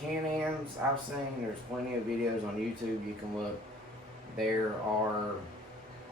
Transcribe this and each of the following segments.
Can Ams I've seen, there's plenty of videos on YouTube you can look. There are,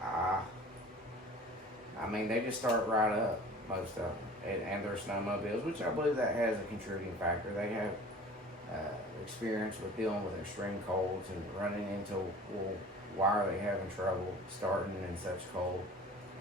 uh, I mean, they just start right up, most of them. And they're snowmobiles, which I believe that has a contributing factor. They have experience with dealing with extreme colds and running into, well, why are they having trouble starting in such cold?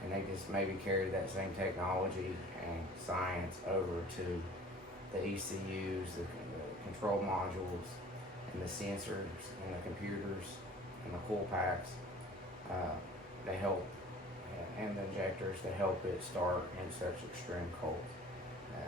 And they just maybe carry that same technology and science over to the ECUs, the control modules, and the sensors, and the computers, and the cool packs. To help, and the injectors to help it start in such extreme cold.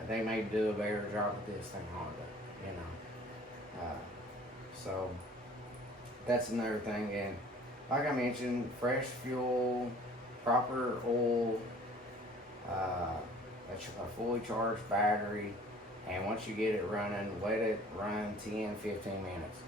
They may do a better job at this than Honda, you know. So that's another thing. And like I mentioned, fresh fuel, proper oil, a fully charged battery, and once you get it running, let it run 10, 15 minutes.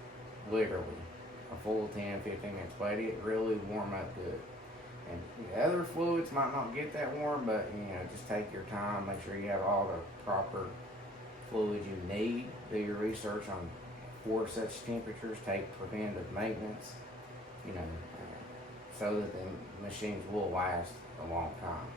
Literally, a full 10, 15 minutes. Let it really warm up good. And the other fluids might not get that warm, but just take your time. Make sure you have all the proper fluids you need. Do your research on for such temperatures. Take preventive maintenance. So that the machines will last a long time.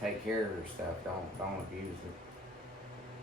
Take care of your stuff. Don't abuse it.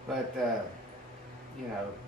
But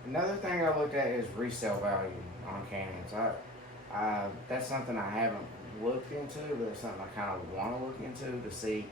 another thing I looked at is resale value on Can Ams. That's something I haven't looked into, but it's something I kind of want to look into to see,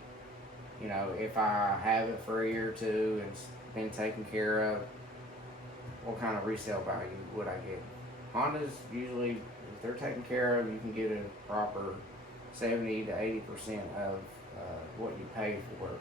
if I have it for a year or two and it's been taken care of, what kind of resale value would I get? Hondas usually, if they're taken care of, you can get a proper 70 to 80% of what you paid for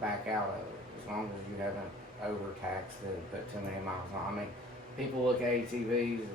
back out of it, as long as you haven't overtaxed it, put too many miles on. I mean, people look at ATVs,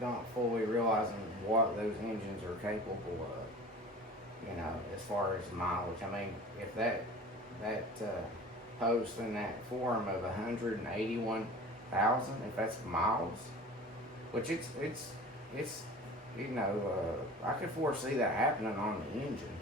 don't fully realizing what those engines are capable of, as far as mileage. I mean, if that post in that forum of 181,000, if that's miles, which it's I could foresee that happening on the engine.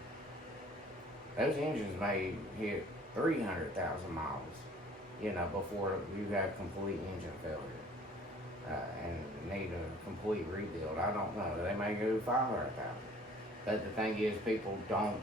Those engines may hit 300,000 miles, before you have complete engine failure. And need a complete rebuild. I don't know. They may go 500,000. But the thing is, people don't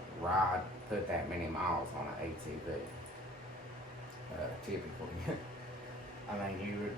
put that many miles on an ATV. Typically. I mean, you would,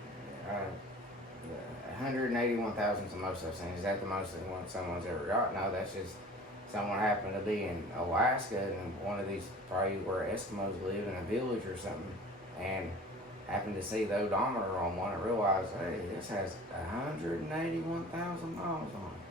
181,000 is the most I've seen. Is that the most that someone's ever got? No, that's just someone happened to be in Alaska and one of these, probably where Eskimos live in a village or something, and happened to see the odometer on one and realized, hey, this has 181,000 miles on it,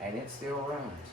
and it still runs.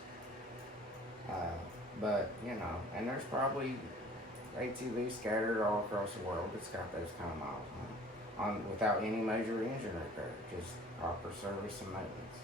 But, and there's probably ATVs scattered all across the world that's got those kind of miles on without any major engine repair, just proper service and maintenance.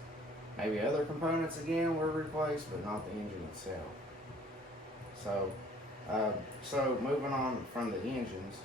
Maybe other components again were replaced, but not the engine itself. So moving on from the engines,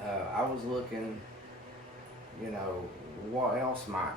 I was looking, what else might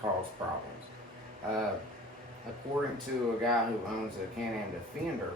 cause problems. According to a guy who owns a Can Am Defender,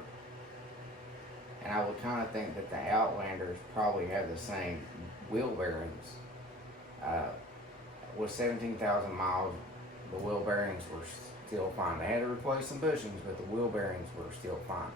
and I would kind of think that the Outlanders probably have the same wheel bearings. With 17,000 miles, the wheel bearings were still fine. They had to replace some bushings, but the wheel bearings were still fine.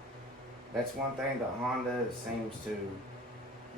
That's one thing that Honda seems to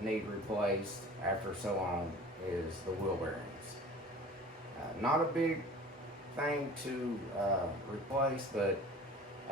need replaced after so long is the wheel bearings. Not a big thing to replace, but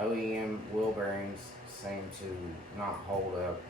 OEM wheel bearings seem to not hold up.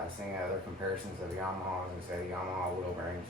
I've seen other comparisons of Yamahas and say Yamaha wheel bearings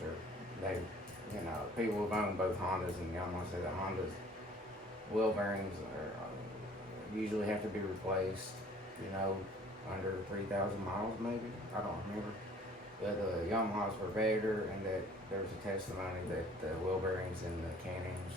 people who've owned both Hondas and Yamaha say that Honda's wheel bearings usually have to be replaced, under 3,000 miles maybe. I don't remember. But the Yamahas were better, and that there was a testimony that the wheel bearings in the Can Ams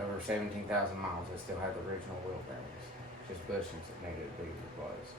over 17,000 miles, they still had the original wheel bearings, just bushings that needed to be replaced.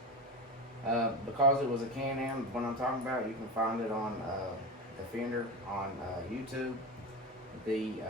Because it was a Can Am, what I'm talking about, you can find it on Defender on YouTube. The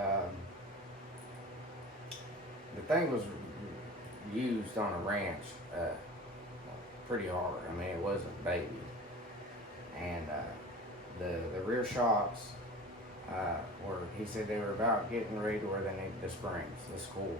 thing was used on a ranch pretty hard. I mean, it wasn't baby, and the the rear shocks he said they were about getting ready to where they needed the springs, the schools.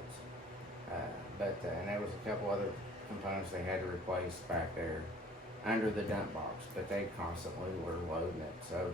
And there was a couple other components they had to replace back there under the dump box, but they constantly were loading it. So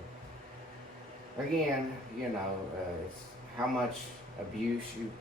again, it's how much abuse you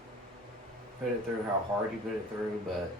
put it through, how hard you put it through, but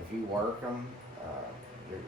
if you work them, you're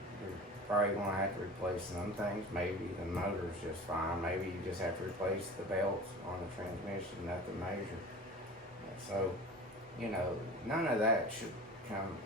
probably going to have to replace some things. Maybe the motor's just fine. Maybe you just have to replace the belts on the transmission, nothing major. So, none of that should come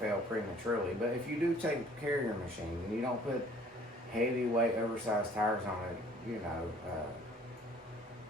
fail prematurely. But if you do take care of your machine and you don't put heavyweight, oversized tires on it,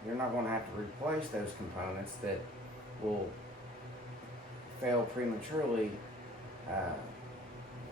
you're not going to have to replace those components that will fail prematurely,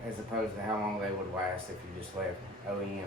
as opposed to how long they would last if you just left OEM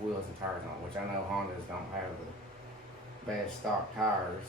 wheels and tires on, which I know Hondas don't have the best stock tires.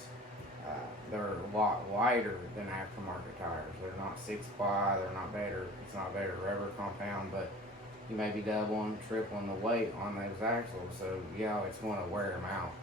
They're a lot lighter than aftermarket tires. They're not 6-ply, they're not better, it's not better rubber compound, but you may be doubling, tripling the weight on those axles, so yeah, it's going to wear them out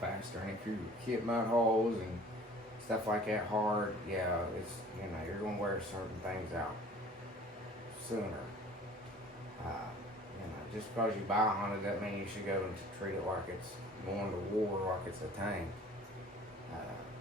faster. And if you hit mud holes and stuff like that hard, yeah, it's you're going to wear certain things out sooner. Just because you buy a Honda doesn't mean you should go and treat it like it's going to war, like it's a tank.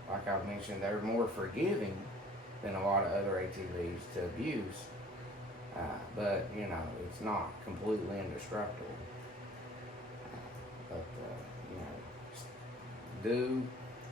Like I've mentioned, they're more forgiving than a lot of other ATVs to abuse, but it's not completely indestructible. Do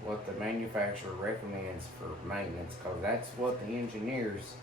what the manufacturer recommends for maintenance, because that's what the engineers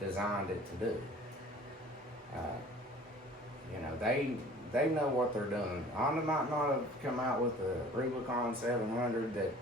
designed it to do. They know what they're doing. Honda might not have come out with the Rubicon 700 that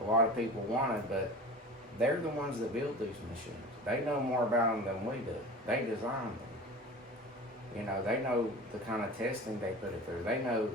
a lot of people wanted, but they're the ones that build these machines. They know more about them than we do. They designed them. They know the kind of testing they put it through. They know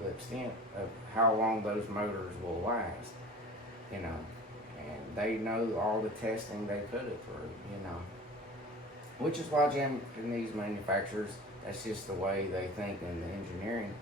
the extent of how long those motors will last, and they know all the testing they put it through, which is why Japanese manufacturers, that's just the way they think in the engineering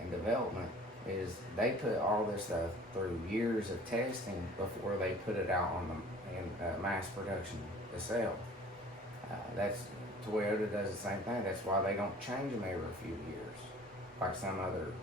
and development, is they put all this stuff through years of testing before they put it out in mass production to sell. Toyota does the same thing. That's why they don't change them every few years, like some other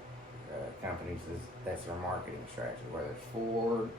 companies. That's their marketing strategy, whether it's Ford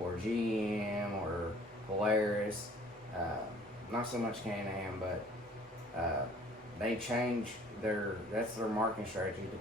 or GM or Polaris. Not so much Can Am, but they change that's their marketing strategy to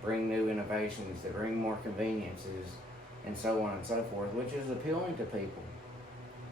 bring new innovations, to bring more conveniences, and so on and so forth, which is appealing to people.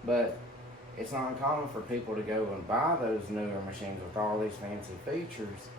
But it's not uncommon for people to go and buy those newer machines with all these fancy features,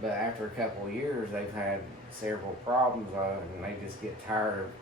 but after a couple of years they've had several problems and they just get tired of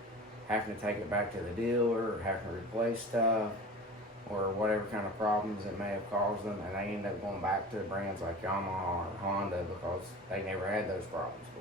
having to take it back to the dealer or having to replace stuff or whatever kind of problems it may have caused them, and they end up going back to brands like Yamaha or Honda because they never had those problems before.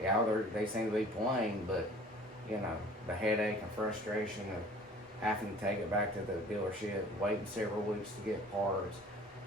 Yeah, they seem to be playing, but the headache and frustration of having to take it back to the dealership, waiting several weeks to get parts,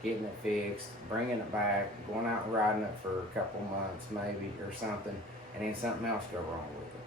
getting it fixed, bringing it back, going out and riding it for a couple months maybe or something, and then something else go wrong with it.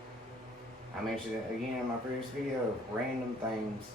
I mentioned it again in my previous video of random things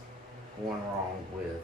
going wrong with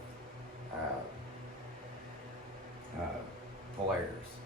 Polaris.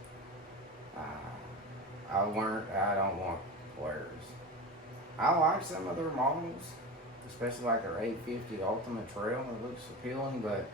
I learned I don't want Polaris. I like some of their models, especially like their 850 Ultimate Trail. It looks appealing, but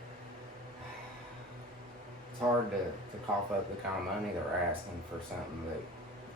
it's hard to cough up the kind of money they're asking for something that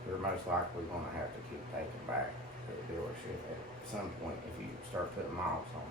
you're most likely going to have to keep taking back to the dealership at some point if you start putting miles on it.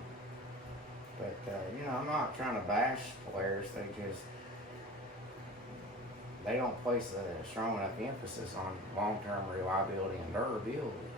But, I'm not trying to bash Polaris. They don't place a strong enough emphasis on long-term reliability and durability.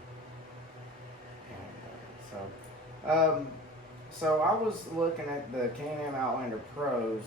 And so I was looking at the Can Am Outlander Pros.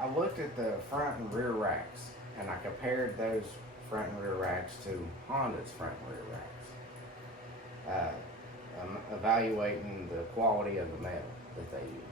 I looked at the front and rear racks, and I compared those front and rear racks to Honda's front and rear racks, evaluating the quality of the metal that they use.